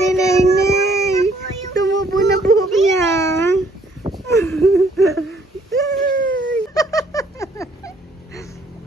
ni Nenay. Tumubo na buhok niya.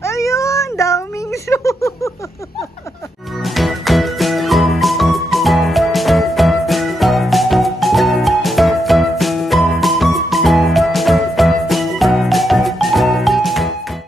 Ayun, daming so.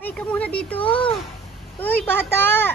Ay, ka muna dito. Uy, bata.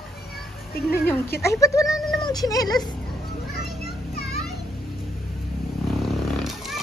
Tignan yung cute. Ay, ba't wala na namang tsinelas?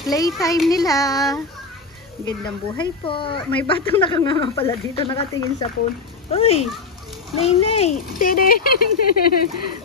Playtime nila. Gandang buhay po. May batang nakanganga pala dito, nakatingin sa phone. Uy, Nenay, tere.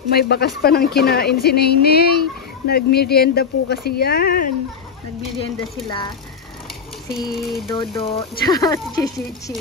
May bakas pa ng kinain si Nenay. Nagmerienda po kasi yan. Nagmerienda sila. Si Dodo at si Chichi.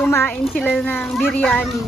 Kumain sila ng biryani.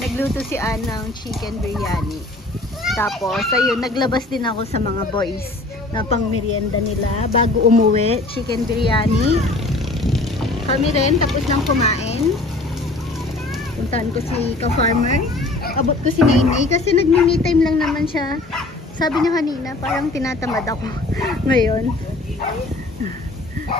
Nagluto si Ann ng chicken biryani. Tapos, ayun, naglabas din ako sa mga boys na pang merienda nila bago umuwi. Chicken biryani. Kami rin, tapos lang kumain. Puntahan ko si ka-farmer. Abot ko si Nenay kasi nag-me time lang naman siya. Sabi niya kanina, parang tinatamad ako ngayon.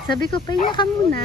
Sabi ko, pahinga ka muna.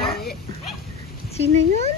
Sino yun?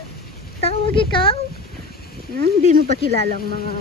Tawag ikaw? Hindi mo pa kilalang mga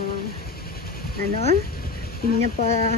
hindi niya pa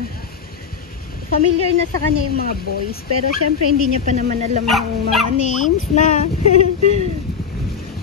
familiar na sa kanya yung mga boys, pero syempre hindi niya pa naman alam yung mga names na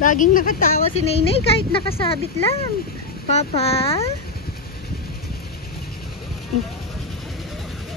laging nakatawa si Nenay kahit nakasabit lang. Papa,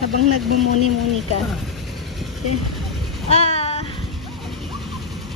habang nagbumuni-muni ka.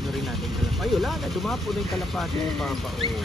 Rin natin kalapati. Ay, wala na. Dumapo na yung kalapati ni Papa. Oh.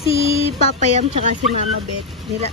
Si Papa Yam tsaka si Mama Beth, nila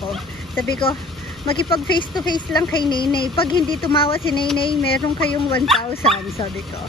ko. Sabi ko, makipag face to face lang kay Nenay. Pag hindi tumawa si Nenay, meron kayong 1,000, sabi ko.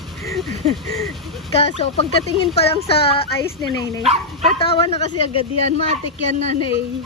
Kaso, pagkatingin pa lang sa eyes ni Nenay, tatawa na kasi agad yan. Matik yan, Nanay.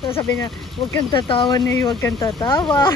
So sabi niya, huwag kang tatawa, Nay, huwag kang tatawa.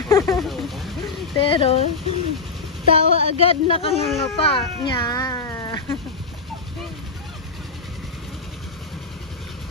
Pero, tawa agad, nakanganga pa niya.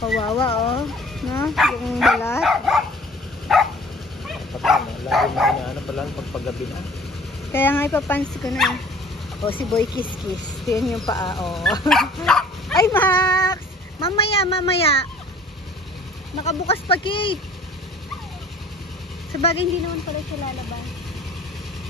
Kawawa, oh. No? Yung balat. Lagi na niya, pala pagpagabi na. Kaya nga ipapansin ko na. O, si Boy Kiss Kiss. Yan yung paa, oh. Ay, Max! Mamaya. Nakabukas pa, Kate. Sabagay, hindi naman pala siya lalabas.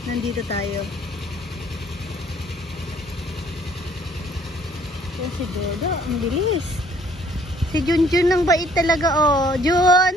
Nandito tayo. Oh, si Dodo, ang bilis. Si Junjun ang bait talaga, oh. Jun!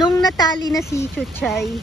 Nung natali na si Chuchay,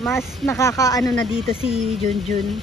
mas nakakaano na dito si Junjun.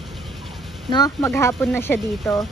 No? Maghapon na siya dito.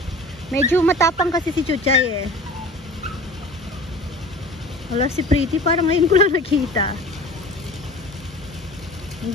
Medyo matapang kasi si Chuchay eh. Wala si Pretty, parang ngayon ko lang nakita.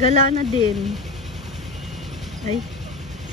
Gala na din. Ay,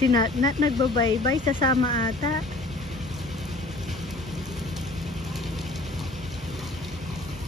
si Nat nagbabaybay, sasama ata.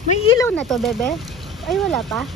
May ilaw na to, bebe? Ay, wala pa.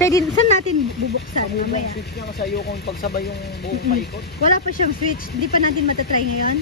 Pwede, saan natin bubuksan mamaya? Switch niya kasi ayokong pagsabay yung buong paikot. Wala pa siyang switch. Hindi pa natin matatry ngayon?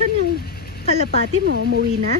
Saan yung kalapati mo? Umuwi na?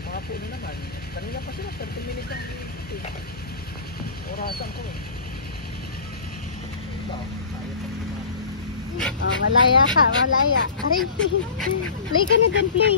Tumapo na naman. Kanina pa sila, 30 minutes lang. Orasan ko. Oh, malaya ka, malaya. Aray, play ka na dyan, play.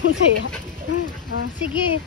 Ang saya. Oh, sige.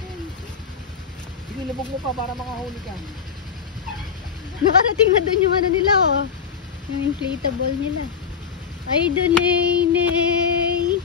Sige, libog mo pa para makahuli ka. Nakarating na doon yung ano nila, oh. Yung inflatable nila. Ay, doon, Nenay.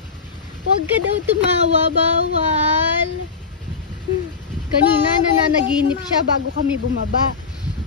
Huwag ka daw tumawa, bawal. Kanina, nananaginip siya bago kami bumaba.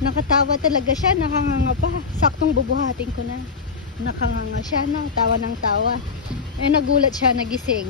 Nakatawa talaga siya, nakanganga pa. Saktong bubuhatin ko na. Nakanganga siya, no? Tawa ng tawa. Eh, nagulat siya, nagising.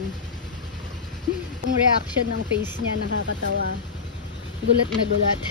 Yung reaction ng face niya, nakakatawa. Gulat na gulat.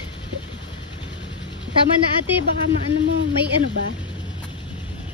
Tama na ate, baka maano mo, may ano ba?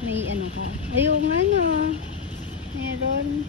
May ano ka? Ayun, ano. Meron.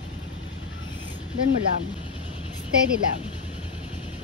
Doon mo lang. Steady lang.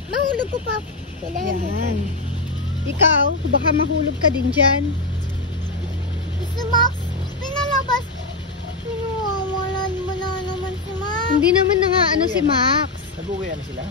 Mahulog ko pa. Yan. Ikaw, baka mahulog ka din dyan. Si Max, pinalabas. Pinuwawalan mo na naman si Max. Hindi naman ano si Max. Nag-uwian na sila?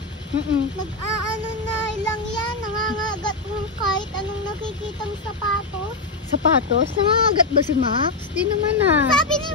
Nag-aano na lang yan. Nangangagat ng kahit anong nakikitang sapatos. Sapatos? Nangangagat ba si Max? Di naman Sabi ni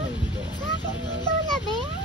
Lola Beth.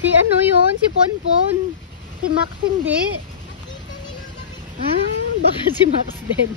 Si ano yun? Si Ponpon. Si Max hindi. Baka si Max din.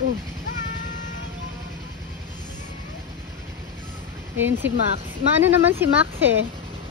Oh. Ayun si Max. Maano naman si Max eh.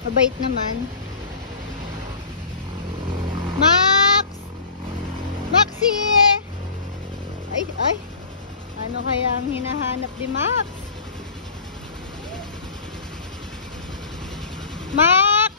Mabait naman. Max! Maxie! Ay. Ano kaya ang hinahanap ni Max? Max!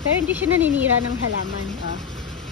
Pero hindi siya naninira ng halaman.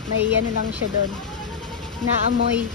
May ano lang siya doon. Naamoy.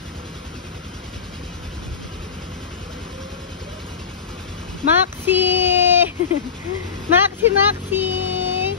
Maxie! Maxie!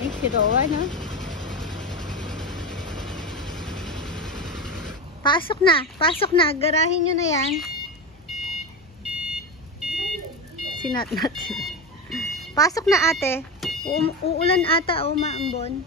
Ay, si Rowan, no? Pasok na. Garahin nyo na yan. Sinat natin. Pasok na, ate. Uulan ata, maambon.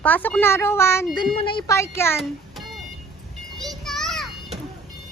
Pasok na, Rowan. Doon mo na i-park yan.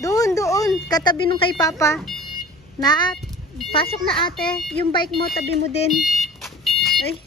Doon. Katabi nung kay Papa. Pasok na, ate. Yung bike mo, tabi mo din. Ay.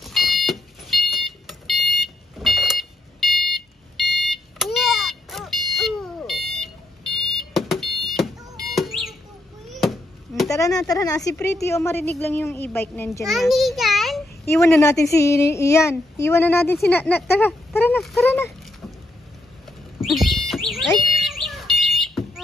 Tara na. Si Pretty, marinig lang yung e-bike nandyan na. Yan? Iwan na natin si Ian. Tara na. Ay.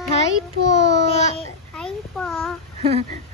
Hi po.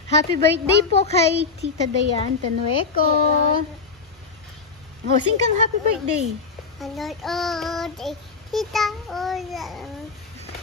Happy birthday po kay Tita Dayan Tanueco. Sing kang happy birthday. Tita.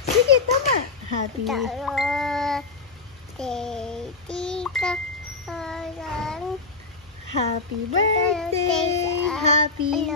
Sige, tama. Happy. Tita. Happy birthday. Happy.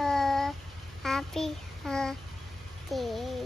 Happy birthday.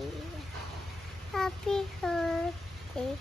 Happy birthday.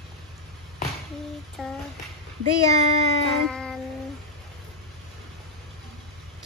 Tita. Dayan.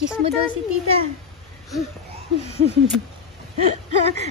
Kiss mo daw si Tita.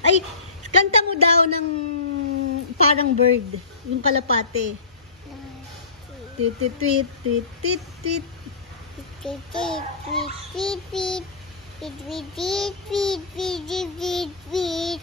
Ay, kanta mo daw ng parang bird. Yung kalapate. Tweet, tweet, tweet, tweet, tweet, tweet. Tweet, tweet, tweet, tweet, tweet, tweet, tweet, tweet, tweet, tweet, tweet.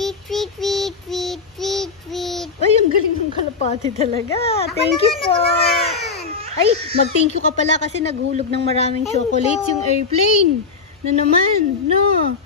Tweet, tweet, tweet, tweet, tweet, tweet. Ay, ang galing ng kalapate talaga. Thank you po. Ay, mag-thank you ka pala kasi naghulog ng maraming chocolates yung airplane. Na naman, no?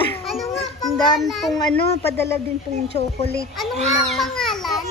Ano nga Ang dami pong padala din pong chocolate. Ano nga pangalan?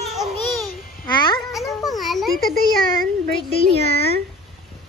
Ha? Anong pangalan? Tita Dayan, birthday niya.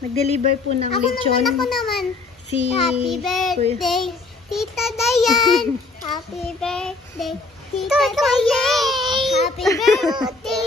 Nag-deliver po ng lechon. Ako naman. Si Happy birthday, Tita Dayan. Happy birthday, Tita Dayan. Happy birthday.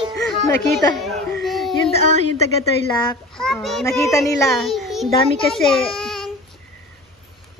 Nakita. Yung taga-Tarlac. Nakita nila. Ang dami kasi.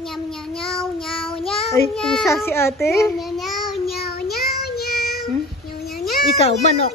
Nyam nyam nyaw nyaw nyaw. Ay, isa si ate. Nyaw nyaw nyaw nyaw nyaw. Nyaw nyaw nyaw. Ikaw, manok.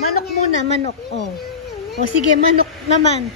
Manok muna, manok. O sige, manok naman.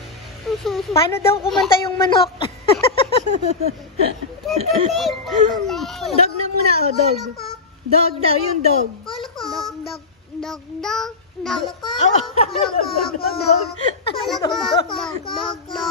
Paano daw kumanta yung manok? Dog na muna, dog. Dog daw, yung dog. Dog. Dog.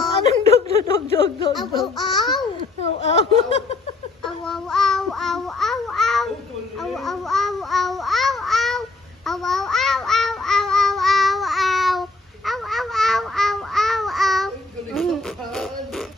Anong dog? Aw.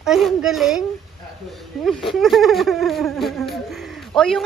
Ay, ang galing. O yung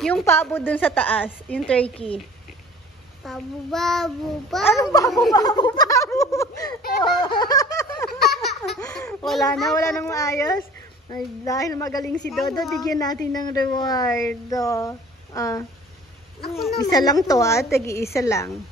yung pabo dun sa taas, yung turkey. Babu. Anong babo? Wala nang maayos. Ay, dahil magaling si Dodo, bigyan natin ng reward. Ako naman. Isa lang to tagi-isa lang.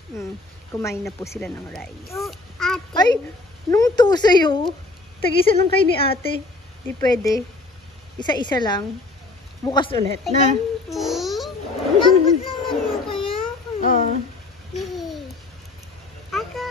Kumain na po sila ng rice. Ate. Ay, nung to sa'yo, tagi-isa lang kayo ni ate. Di pwede. Isa-isa lang. Bukas ulit na. Dapat naman mo kaya ako. Ako.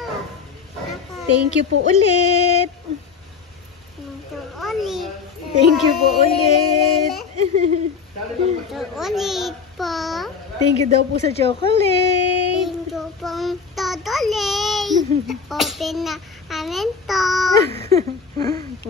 Thank you po ulit. Ito ulit. Thank you po ulit. Ito ulit po. Thank you daw po sa chocolate. Ito pong totolay. Open na amin to.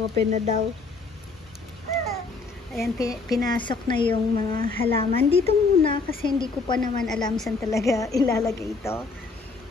Open na daw. Ayan, pinasok na yung mga halaman. Dito muna kasi hindi ko pa naman alam saan talaga ilalagay ito.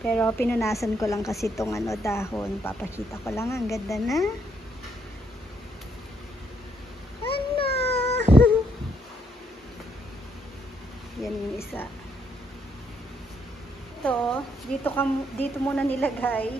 Pero pinunasan ko lang kasi itong dahon. Papakita ko lang. Ang ganda na. Ano? Yan yung isa. Ito, dito muna nilagay.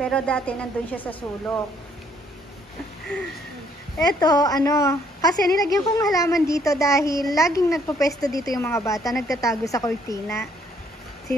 Pero dati nandun siya sa sulok. Eto, kasi nilagyan kong halaman dito dahil laging nagpupesto dito yung mga bata, nagtatago sa kortina. Si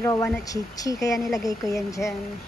Rowan at Chichi, kaya nilagay ko yan dyan.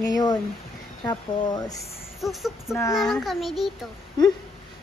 Ngayon, tapos, Susuk-suk na lang kami dito.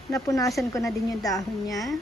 napunasan ko na din yung dahon niya.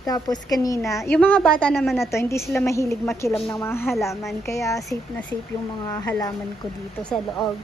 Tapos kanina, yung mga bata naman na to, hindi sila mahilig makilam ng mga halaman, kaya safe na safe yung mga halaman ko dito sa loob.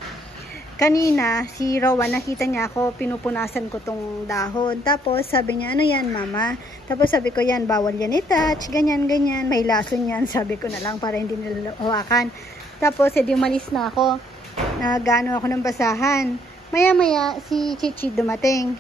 Kanina, si Rowan, nakita niya ako, pinupunasan ko tong dahon. Tapos, sabi niya, ano yan, mama? Tapos, sabi ko, yan, bawal yan i-touch, ganyan, ganyan. May lason yan, sabi ko na lang, para hindi nila hawakan. Tapos, edi umalis na ako. Nagano ako ng basahan. Maya-maya, si Chichi dumating.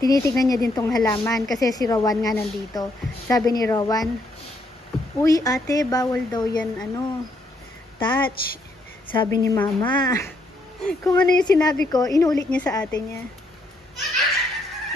Tinitignan niya din tong halaman, kasi si Rowan nga nandito. Sabi ni Rowan, uy, ate, bawal daw yan, touch. Sabi ni mama. Kung ano yung sinabi ko, inulit niya sa ate niya.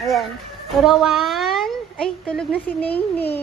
Ayan. Rowan! Ay, tulog na si Nene.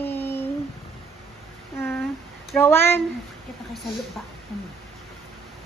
Rowan! Kita kayo sa lupa.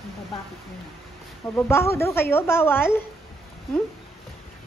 Mababakit mo na. Mababaho daw kayo? Bawal?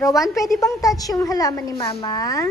Rowan, pwede bang touch yung halaman ni mama?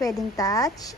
Pwedeng touch?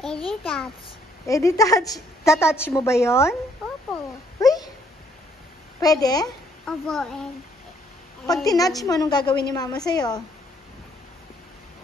Edi touch. Pwede touch. Tatouch mo ba yon? Opo. Uy! Pwede? Opo. Pag tinouch mo, anong gagawin ni mama sa'yo?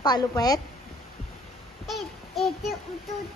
Palupet? Edi utut.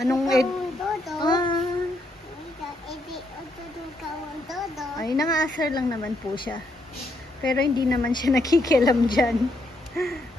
Anong Dodo. Edi utut kawang dodo. Ay, nangaasar lang naman po siya. Pero hindi naman siya nakikialam dyan.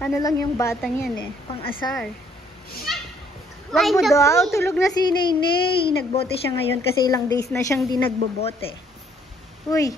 Ano lang yung batang yan pang-asar. Wag mo daw, tulog na si Nene. Nagbote siya ngayon kasi ilang days na siyang di nagbobote. Uy.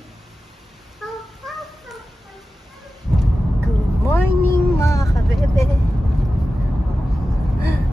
Good morning mga kabebe.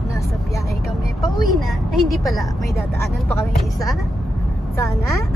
Nasa biyahe kami. Pauwi na. Ay, hindi pala. May dadaanan pa kami isa. Sana.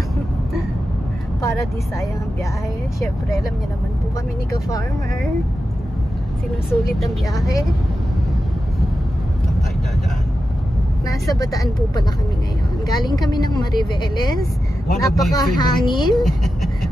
Para di sayang ang biyahe. Siyempre, alam niya naman po kami ni Ka-Farmer. Sinusulit ang biyahe. Saan tayo dadaan? Nasa Bataan po pala kami ngayon. Galing kami ng Mariveles. One of my Napakahangin.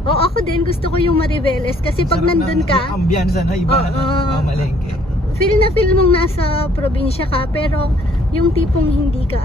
Oo, ako din. Gusto ko yung Mariveles. Kasi pag Sarap nandun ng ka, ambiyansa na iba na malengke. feel na feel mong nasa probinsya ka. Pero yung tipong hindi ka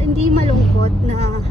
hindi malungkot na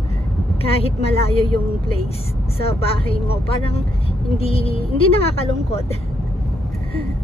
kahit malayo yung place sa bahay mo, parang hindi nakakalungkot.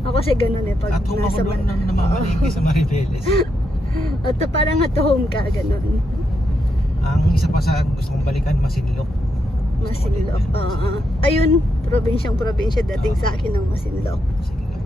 Ako kasi ganun pag At home nasa ako doon nang namamalengke sa Mariveles. at parang at home ka, ganun. Ang isa pa sa gusto kong balikan, Masinloc. Masinloc. Ayun, probinsya dating sa akin ng Masinloc. Masinloc.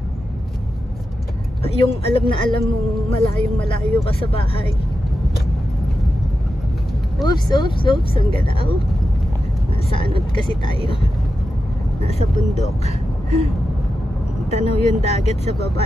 Yung alam na alam mong malayo ka sa bahay. Oops, ang galaw. Nasa kasi tayo. Nasa bundok. Tanaw yung dagat sa baba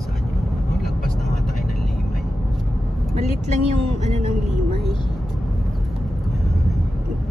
Saan yun? Lagpas na nga tayo ng Limay. Malit lang yung ng Limay.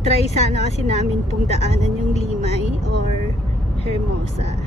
Try sana kasi namin pong daanan yung Limay or Hermosa.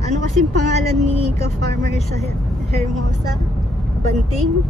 Ano kasing pangalan ni Ka-Farmer sa Hermosa? Banting?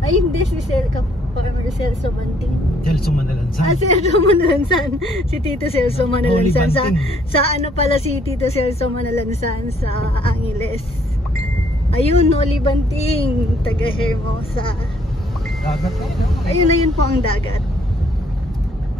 Ay, hindi si Sir Farmer Celso Banting. Celso Manalansan. Celso Manalansan. Si Tito Celso Manalansan. Banting. Sa ano pala si Tito Celso Manalansan? Sa Angeles. Ayun, Noli Banting. Taga Hermosa. Dagat na yun, no? Ayun na yun po ang dagat.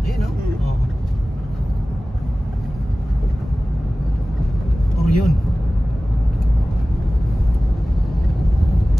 Ayun, no? Oo. Orion.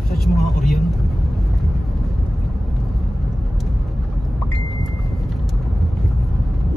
Search mo nga Orion.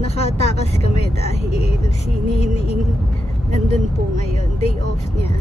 Nakatakas kami dahil si Nining nandun po ngayon. Day off niya.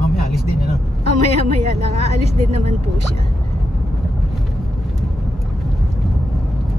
Mamaya alis din, ano? Maya-maya lang. Aalis din naman po siya.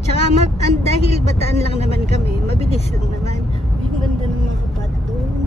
Tsaka dahil bataan lang naman kami, mabilis lang naman. Yung ganda ng mga bat doon.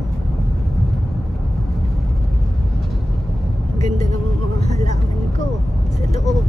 Ganda ng mga halaman ko sa loob.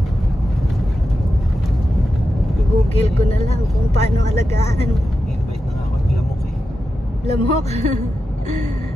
Google ko na lang kung paano alagaan. Invite na nga ako. Lamok eh. Lamok.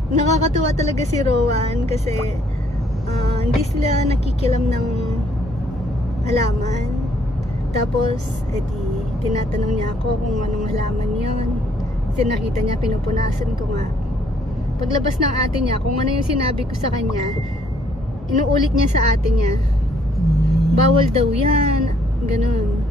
Nakakatuwa talaga si Rowan kasi hindi sila nakikilam ng halaman. Tapos, tinatanong niya ako kung anong halaman yan. Kasi nakita niya, pinupunasan ko nga. Paglabas ng ate niya, kung ano yung sinabi ko sa kanya, inuulit niya sa ate niya. Bawal daw yan. Ganun.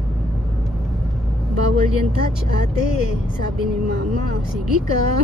Bawal yan touch, ate. Sabi ni mama, sige ka.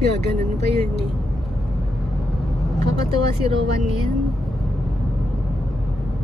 Gaganon pa yun eh. Kakatawa si Rowan ngayon.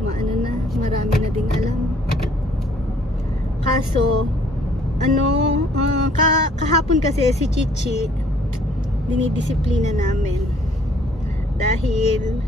Maano na, marami na ding alam. Kaso, kahapon kasi si Chichi, dinidisiplina namin. Dahil,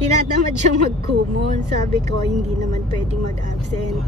tinatamad siyang magkumon. Sabi ko, hindi naman pwedeng mag-absent.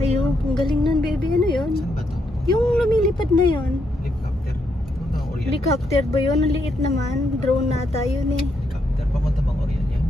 Ayun, ang galing nun, baby. Ano yun? Saan ba to? Yung lumilipad na yun. Helicopter. Papunta ang Orion. Helicopter ba yun? Ang liit naman. Drone nata yun eh. Helicopter. Papunta bang Orion yan?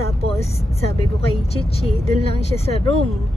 Tapos, sabi ko kay Chichi, dun lang siya sa room.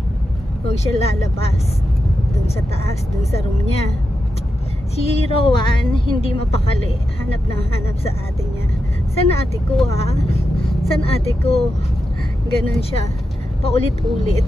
Huwag siya lalabas. Dun sa taas, dun sa room niya. Si Rowan, hindi mapakali. Hanap ng hanap sa ate niya. Saan ate ko ha? Saan ate ko? Ganon siya. Paulit-ulit.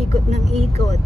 Ikot ng ikot.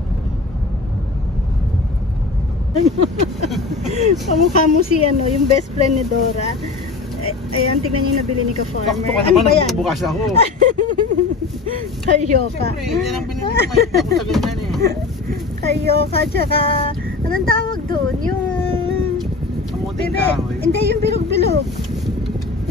Pamukha mo si yung best friend ni Dora. Ayan, tignan niyo yung nabili ni Ka-Farmer. Ano ba yan? Bukas ako. Kayoka. Siyempre, yan ang binili ko. May ako sa ganyan eh. Kayoka, tsaka, anong tawag doon? Yung, Kamuting bebe, kahoy. hindi yung bilog-bilog.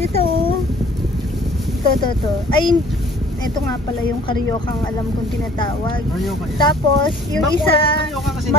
Ito, oh. Ito. Ay, ito nga pala yung karyokang alam kong tinatawag. Kayoka yan. Tapos, yung Ibang isa, kayoka kasi nila.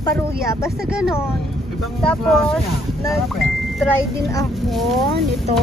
paruya. Basta ganon. Ibang Tapos, klase yan. nag-try din ako nito.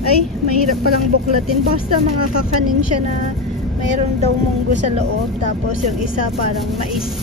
Ay, mahirap palang buklatin. Basta mga kakanin siya na mayroon daw munggo sa loob. Tapos yung isa parang mais.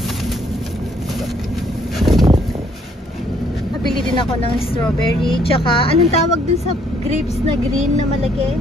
Nabili din ako ng strawberry. Tsaka, anong tawag dun sa grapes na green na malaki?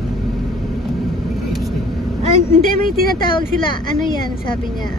Hindi, may tinatawag sila. Ano yan? Sabi niya.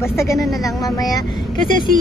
Basta ganun na lang mamaya. Kasi si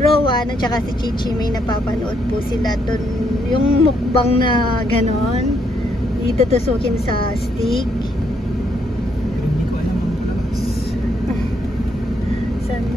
Rowan at saka si Chichi may napapanood po sila doon. Yung mukbang na ganon. Itutusukin sa stick. Hindi ko alam ang labas.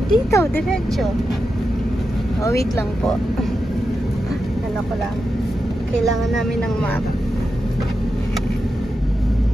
Dito, diretso. Wait lang po. Ano ko lang. Kailangan namin ng map.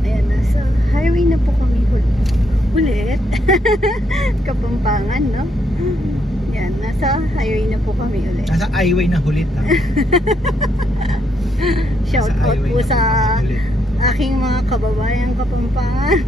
Ayan, nasa highway na po kami ulit. Kapampangan, no? Yan, nasa highway na po kami ulit. Nasa highway na hulit ha. Shout Nasa out highway po na sa kami ulit. aking mga kababayang Kapampangan.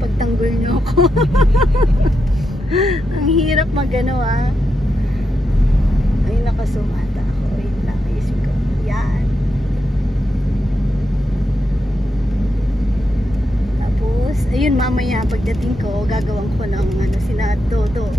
Pagtanggol niyo ako. Ang hirap magano ah. Ay, nakasumata ako. Wait lang, isip ko. Yan. Tapos, ayun, mamaya pagdating ko, gagawin ko ng sina Dodo.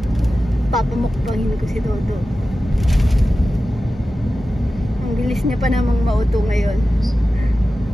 Papamukbangin ko si Dodo. Ang bilis niya pa namang mauto ngayon.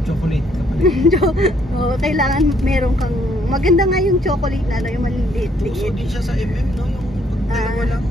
Chocolate ka pala. Kailangan meron kang Maganda nga yung chocolate na, yung Uso maliliit-liit. din siya sa MM, no? Yung dalawa lang.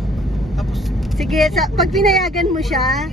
Tapos, Sige, pag pinayagan mo siya,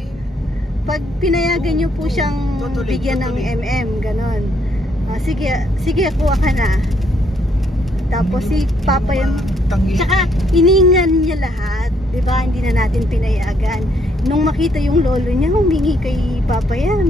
pag pinayagan nyo po siyang Tutuloy, bigyan ng tutuloy. MM, ganon. Sige, kuha ka na. Tapos si Papa yung... Tanggi. Tsaka, iningan niya lahat. Diba? Hindi na natin pinayagan. Nung makita yung lolo niya, humingi kay Papa Yam.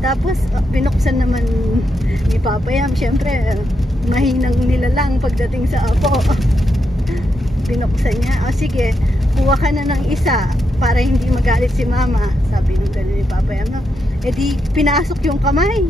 Tapos, binuksan naman ni Papa Yam. Siyempre, mahinang nilalang pagdating sa apo. Binuksan niya. Sige, kuha ka na ng isa para hindi magalit si Mama. Sabi nung gano'n ni Papa Yam. No? E di, pinasok yung kamay.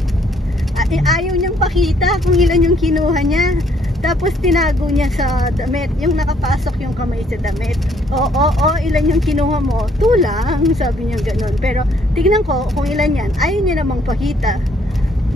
Ayaw niyang pakita kung ilan yung kinuha niya. Tapos tinago niya sa damit. Yung nakapasok yung kamay sa damit. Oo, ilan yung kinuha mo? 2 lang, sabi niya gano'n. Pero tignan ko kung ilan yan. Ayaw niya namang pakita.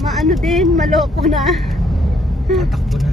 Maano din, maloko na. Tatakbo na.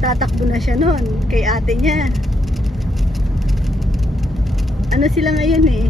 Tatakbo na siya nun kay ate niya. Ano sila ngayon eh?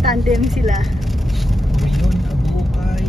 Tandem sila. Ngayon, Abukay.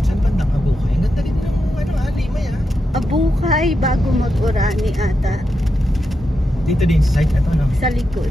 Saan bandang Abukay? Ang ganda din ng Limay ah. Abukay bago mag-Orani ata. Dito din sa site na to, no? Sa likod.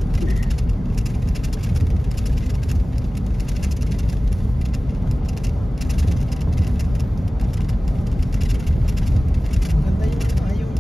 Maganda yung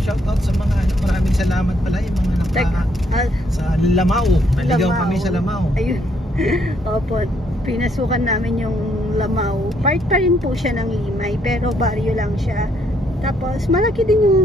shoutout sa mga maraming salamat pala yung mga sa Lamao. Naligaw kami sa Lamao. Ayun. Opo, pinasukan namin yung Lamao. Part pa rin po siya ng Limay, pero baryo lang siya. Tapos malaki din yung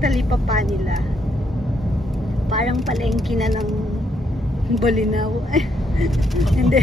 talipapa nila. Parang palengke na ng Balinaw. Hindi.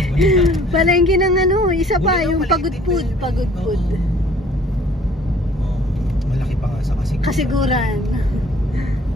Palengke ng isa pa, Balinaw, yung maliit pagod din food, pa yun. pagod food. Oo. Malaki pa nga sa Kasiguran. Kasiguran.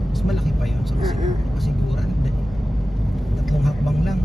Mas malaki pa yun sa Kasiguran. 3 hakbang lang.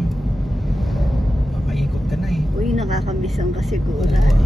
Makaikot ka na eh. Uy, nakakamiss ang Kasiguran.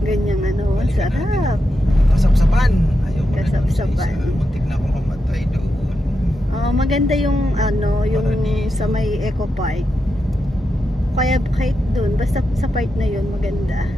Ganyang Balikan sarap. natin. Kasapsapan. Ayaw ko na doon sa Kasapsapan. isa. Muntik na akong mamatay doon. Maganda yung yung Paradiso. sa may Eco Park. Kaya kahit doon, basta sa part na yun maganda.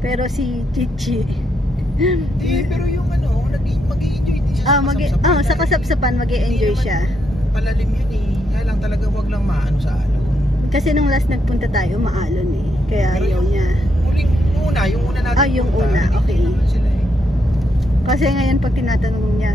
Pero si Chichi, Pero yung mag-i-enjoy din siya sa sa kasapsapan mag-i-enjoy Hindi siya. naman palalim yun eh. Kaya lang talaga wag lang maano sa alon. Kasi nung last nagpunta tayo, maalon eh. Kaya Pero ayaw yung niya. yung una natin Yung punta, una, hindi okay. naman sila eh. Kasi ngayon pag tinatanong niya,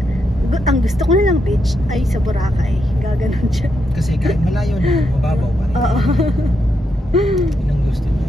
ang gusto ko na lang beach ay sa Boracay. Gaganon siya. Kasi kahit malayo na, mababaw pa rin. Oo. Yun ang gusto niya.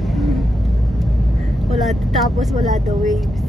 Tapos wala the waves.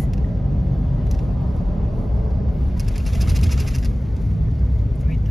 Wait,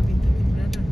brother.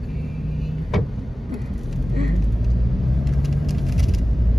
Okay.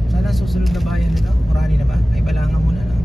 Sana susunod na bayan nito? Orani na ba? Ay, Balangan muna na.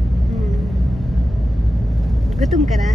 Gutom ka na?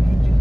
Medyo.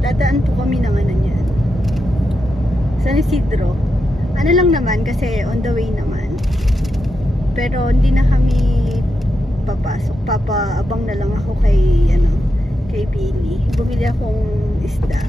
Dadaan po kami ng niyan. San Isidro. Ano lang naman kasi on the way naman. Pero hindi na kami papasok. Papaabang na lang ako kay Billy. Bumili akong isda.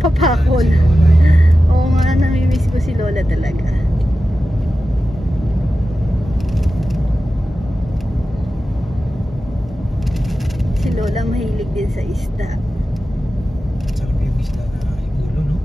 Papakol. Oo nga, namimiss ko si Lola talaga. Si Lola mahilig din sa isda. Sarap yung isda na igulo, no?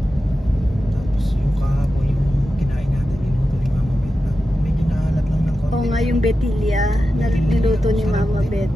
Tapos yung kahapon yung kinain natin, niluto ni Mama Bet. Medyo naalat lang ng konti. Oo nga, yung betilya na niluto ni Sarap Mama din. Bet.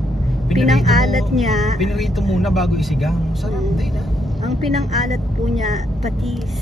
Pinarito Pinang-alat mo- niya. Pinarito muna bago isigang. Sarap Mm. din ah. Ang pinang-alat po niya, patis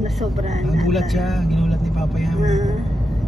na sobra. Gulat siya, ginulat ni Papa yan.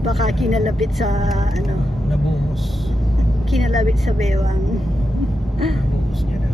Baka kinalabit sa Nabuhos. kinalabit sa bewang. Nabuhos niya na.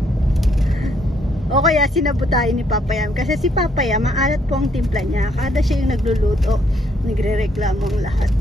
O kaya sinabutay ni Papa Yam. Kasi si Papa Yam, maalat po ang timpla niya. Kada siya yung nagluluto, nagre-reklamo ang lahat.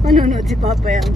Manunod si Papa Yam.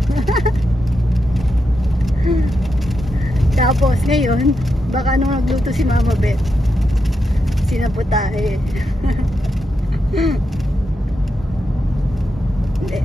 Tapos ngayon, baka nung nagluto si Mama Bet, sinabutay.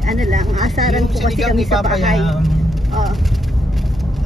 Ano lang, asaran Yung po kasi sinigang kami ni sa Papa bahay. Yam, Oo.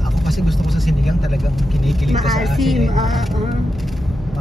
ako kasi gusto ko sa sinigang talagang kinikilig ka sa Maasim. asin eh.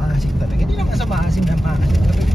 maasim talaga. Hindi naman sa maasim na maasim talaga.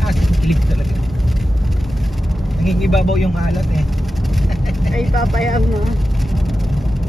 Maasim, kilig talaga. Nangingibabaw yung alat eh. Ay, papayam mo.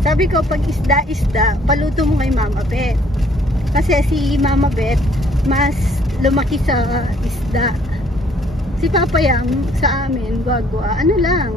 Sabi ko, pag isda, paluto mo kay Mama Bet. Kasi si Mama Bet, mas lumaki sa isda. Si Papayam, sa amin, gwagwa, ano lang,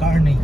Carne.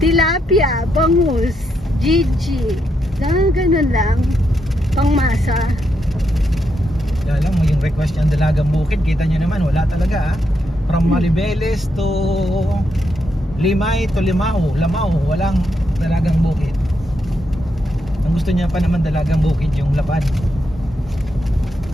tilapia, bangus, Gigi, ganun lang, pangmasa. Kaya lang mo yung request niyang dalagang bukid, kita nyo naman, wala talaga ah. From Malibeles to Limay to Limao, walang dalagang bukid. Ang gusto niya pa naman dalagang bukid yung lapad.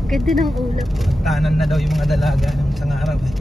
Ganda ng ulap. Tanan na daw yung mga dalaga ng isang araw eh.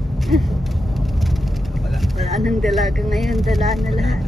Wala. Wala nang dalaga ngayon, dala na lahat.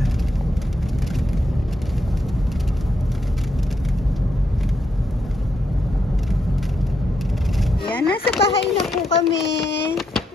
Yan, nasa bahay na po kami.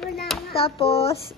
Wala nga. Tapos,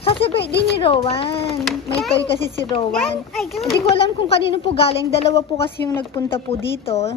kasi birthday ni Rowan. May toy kasi si Rowan. Hindi ko alam kung kanino po galing. Dalawa po kasi yung nagpunta po dito.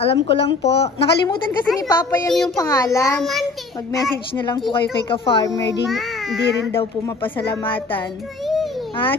Alam ko lang po. Nakalimutan kasi ni Papa yung pangalan. Mag-message na lang po kayo kay ka-farmer. Di rin daw po mapasalamatan.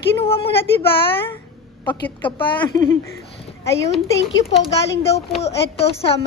Kinuha mo na, diba? Pa-cute ka pa. Ayun, thank you po. Galing daw po ito sa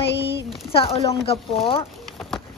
Olonga po.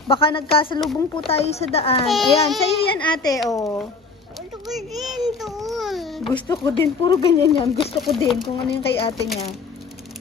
Baka nagkasalubong po tayo sa daan. Ayan, sa'yo yan ate, oh. Gusto ko din doon. Gusto ko din, puro ganyan yan. Gusto ko din kung ano yung kay ate niya.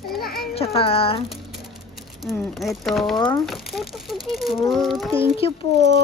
Wala ano. Tsaka, ito. Gusto ko din Oh, thank you po.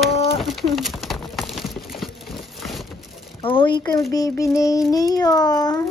Oh, ikaw baby Nene, oh.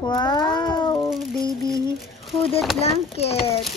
Wow, baby hooded blanket.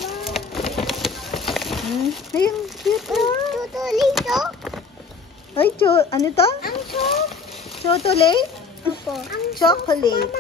Ayun, cute, oh. Tutulito. Ay, ano to? Ang sok. Chocolate? Opo. Ang Chocolate.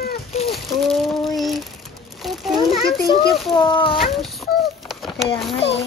Uy. Thank you po. Ang sok. Kaya nga eh.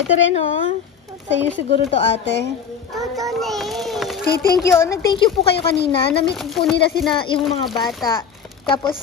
Ito rin oh. Sa'yo siguro to ate. Tutulito. Okay, thank you. Nag-thank you po kayo kanina. Na-meet po nila yung mga bata. Tapos,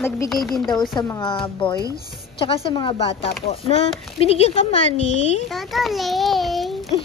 nagbigay din daw sa mga boys. Tsaka sa mga bata po. Na binigyan ka money. Tutulito.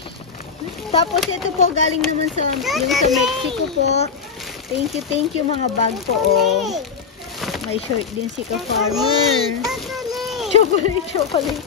Tapos ito po galing naman sa Mexico po. Thank you mga bag po oh. May shirt din si ka-farmer. Chocolate.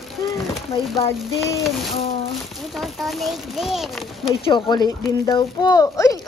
May bag din oh. Tutulito din. May chocolate din daw po. Ay,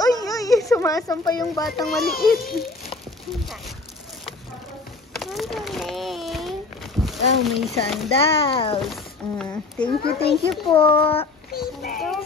sumasampa yung batang maliit. Oh, may sandals. Thank you po.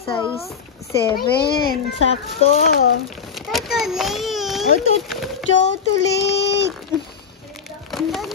Size 7. Sakto. Tutulito. Ito, chocolate. Mama,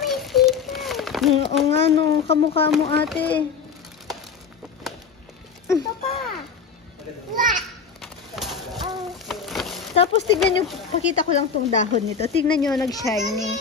may sticker. Oo nga no, kamukha mo ate. Papa. Tapos tignan nyo, pakita ko lang tong dahon nito. Tignan nyo, nag-shiny.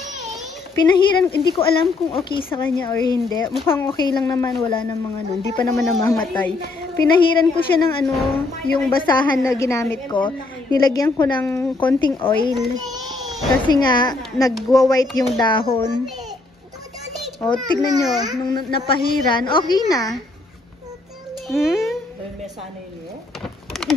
Pinahiran, hindi ko alam kung okay sa kanya or hindi. Mukhang okay lang naman, wala nang mga ano. Hindi pa naman namamatay. Pinahiran ko siya ng ano, yung basahan na ginamit ko. Nilagyan ko ng konting oil. Kasi nga, nagwa-white yung dahon. O, tignan nyo, nung napahiran, okay na.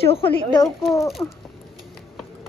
Chocolate daw po.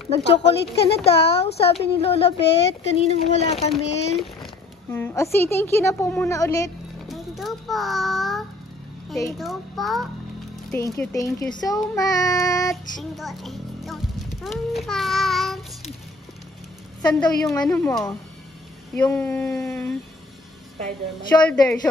Nag-chocolate ka na daw, sabi ni Lola Beth. Kaninang wala kami. Say thank you na po muna ulit. Thank you so much. Saan daw yung ano mo? Yung Spider-Man. shoulder.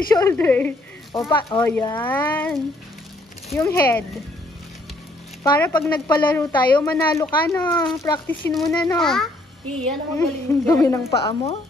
Shoulder. O yan. Yung head. Para pag nagpalaro tayo, manalo ka no. Practicein mo na no. Yan ang magaling. Dumi ng paa mo.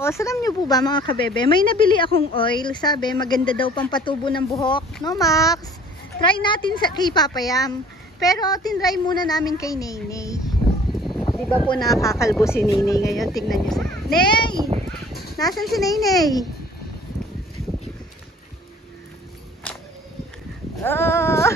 O, alam niyo po ba mga kabebe, may nabili akong oil. Sabi, maganda daw pang patubo ng buhok. No, Max? Try natin kay Papayam. Pero, tinry muna namin kay Nene. Di ba po nakakalbo si Nene ngayon? Tignan niyo. Ney! Nasaan si Nene? Oh!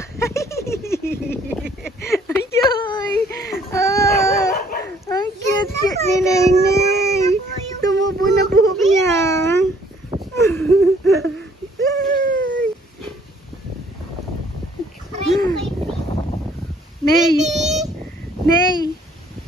Ayoy! Ah, ang cute ni Nenay. Tumubo na buhok niya. Ney! Ney!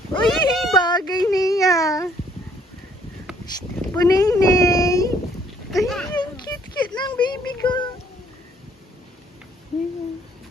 Uy, bagay niya. Punay, Ney. Ay, ang cute ng baby ko.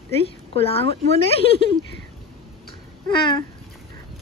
Ay, kulangot mo, Ney. Ha?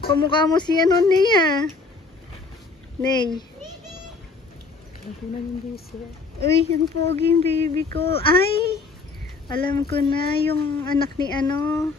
Kumukha mo si ano, Ney, ha? Ney. Uy, ang pogi yung baby ko. Ay, alam ko na yung anak ni ano.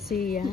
Siya.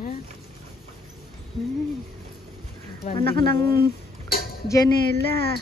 Anak ng Janela.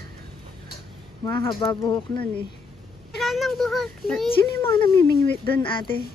Mahaba buhok nun eh. Wala nang buhok ni. Sino yung mga namimingwit doon, ate?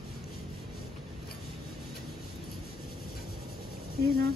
Yun o.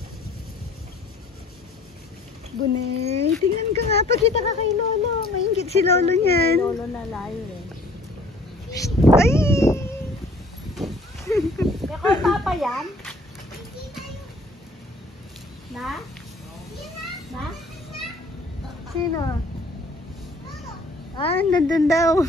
Gunay, tingnan ka nga. Pagkita ka kay Lolo. Maingit si Lolo niyan. Lolo na layo eh. Ay! Ikaw papa yan? Na? Na? Sino? Ah, nandun daw.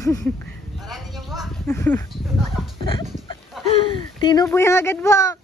Tinubo yung agad bak.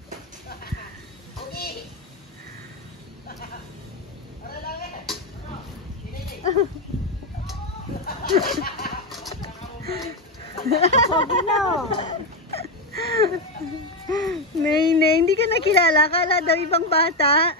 Nay, hindi ka nakilala. Kala daw ibang bata.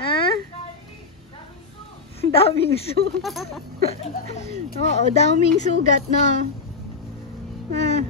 Ha? Daming sugat. Oo, daming sugat, no? Ha?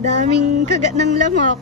Daming kagat ng lamok.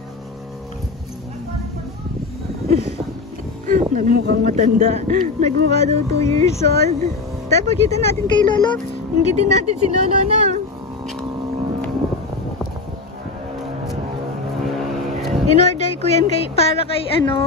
Nagmukhang matanda. Nagmukha daw 2 years old. Tayo, pagkita natin kay Lolo. Inggitin natin si Lolo na. In-order ko yan para kay ano.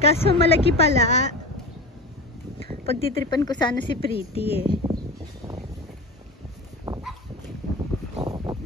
Kaso malaki pala. Pagtitripan ko sana si Pretty eh.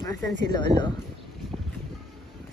Asan si Lolo?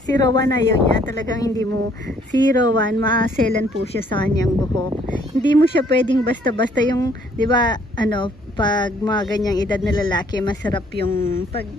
Si Rowan ayaw niya. Talagang hindi mo. Si Rowan, maaselan po siya sa kanyang buhok. Hindi mo siya pwedeng basta-basta yung, di ba, ano, pag mga ganyang edad na lalaki, masarap yung pag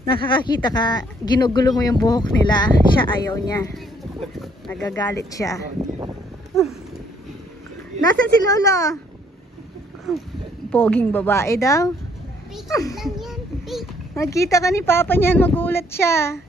nakakakita ka, ginugulo mo yung buhok nila. Siya ayaw niya. Nagagalit siya. Nasaan si Lolo? Poging babae daw. Nagkita ka ni Papa niyan, magulat siya.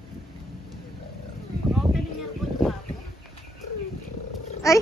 Ay,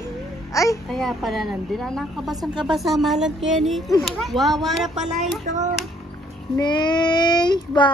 ay. Kaya pala nandun. Nakabasang-kabasa malag Kenny. Wawa na pala ito. Ney, ba?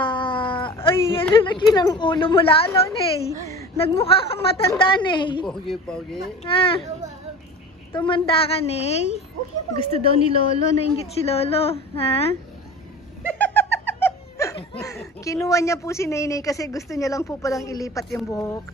Ay, ano laki ng ulo mo lalo, Ney. Nagmukha kang matanda, Ney. Pogi, pogi. Ha? Tumanda ka, Ney. Gusto daw ni Lolo, nainggit si Lolo. Ha? Kinuha niya po si Ney kasi gusto niya lang po palang ilipat yung buhok.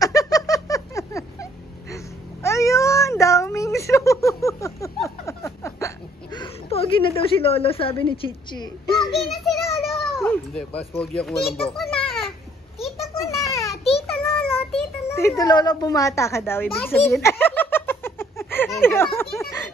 Ayun, daming su. Pogi na daw si Lolo, sabi ni Chichi. Pogi na si Lolo. Hindi, mas pogi ako walang Tito buhok. ko na. Tito ko na. Tito Lolo. Tito Lolo. Tito Lolo, bumata ka daw, ibig sabihin.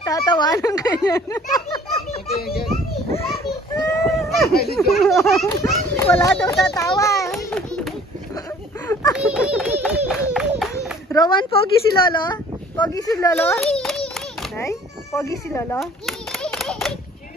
Tatawanan ka yan. Wala daw tatawa. Rowan, pogi si Lolo? Pogi si Lolo? Ay, pogi si Lolo?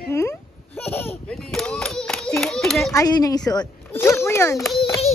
Hmm? Tingnan, ayaw niyang isuot. Isuot mo yun.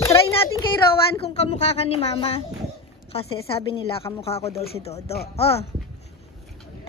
Try natin kay Rowan kung kamukha ka ni Mama. Kasi sabi nila kamukha ko daw si Dodo. Oh.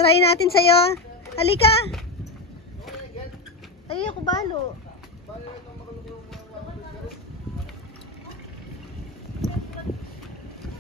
Try natin sa'yo. Halika. Ay, ako balo.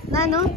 Nano?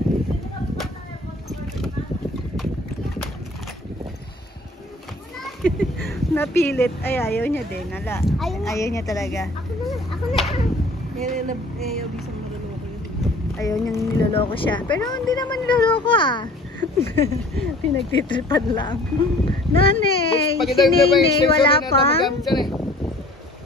Napilit. Ay, ayaw niya din. Ala. Ayaw niya talaga. Ako na. Ako na. Ayaw niyang niloloko siya. Pero hindi naman niloloko ah. Pinagtitripan lang. Nanay, si Nene, wala pa.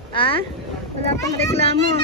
Ah? Wala pang reklamo.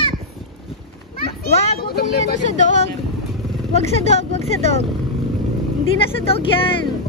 Wag mo yan sa dog. Wag sa dog, wag sa dog. Hindi Hindi na sa dog yan.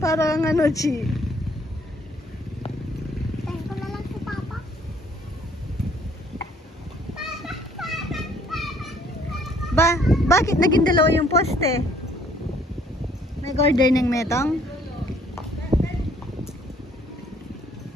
Parang ano, Chi. Tayo ko na lang si Papa. Bakit naging dalawa yung poste? Nag-order ng metong?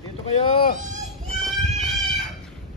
Dito kayo!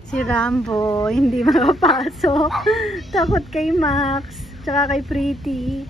Si Rambo, hindi makapasok. Takot kay Max, tsaka kay Pretty.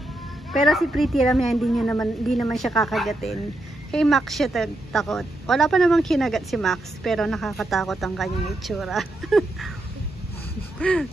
Pero si Pretty Ramya, hindi naman siya kakagatin. Kay Max siya takot. Wala pa namang kinagat si Max, pero nakakatakot ang kanyang itsura.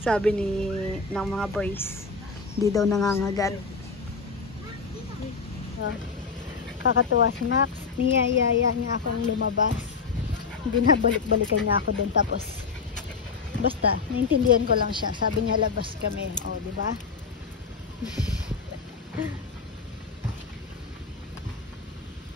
Sabi ng mga boys, hindi daw nangangagat. Kakatuwa si Max, niyayaya niya akong lumabas. Binabalik-balikan niya ako doon, tapos basta, naintindihan ko lang siya. Sabi niya labas kami. O, di ba?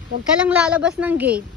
Huwag ka lang lalabas ng gate.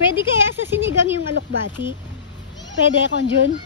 Pwede kaya sa sinigang yung alokbati? Pwede, Konjun?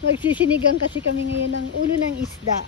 Magsisinigang kasi kami ngayon ng ulo ng isda.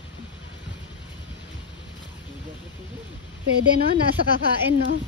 Pwede, no? Nasa kakain, no?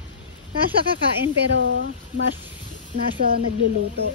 Nasa kakain, pero mas nasa nagluluto.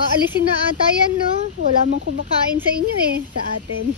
Alisin na ata yan, no? Wala mang kumakain sa inyo eh, sa atin.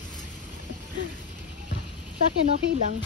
Sa akin, okay lang.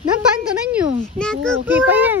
Napantanan nyo. Okay pa yan.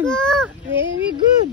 Very good.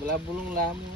Wala bulong lamo.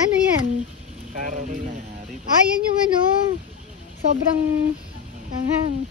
Ano yan? Carolina. Yan yung ano. Sobrang anghang.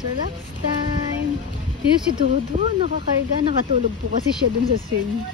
Relax time. Tingnan si Dodo, nakakarga, nakatulog po kasi siya dun sa swing.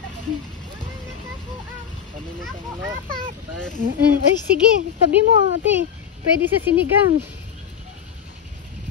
Ay, sige, tabi mo, ate. Pwede sa sinigang.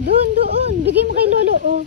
Doon. Bigay mo kay Lolo, oh.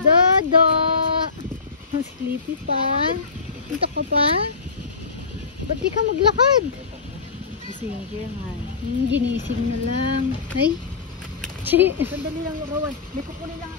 Dodo. Sleepy pa. Ito ka pa. Ba't di ka maglakad? Sige nga. Ginising na lang. Ay. Chi. Sandali lang, Rowan. May kukunin lang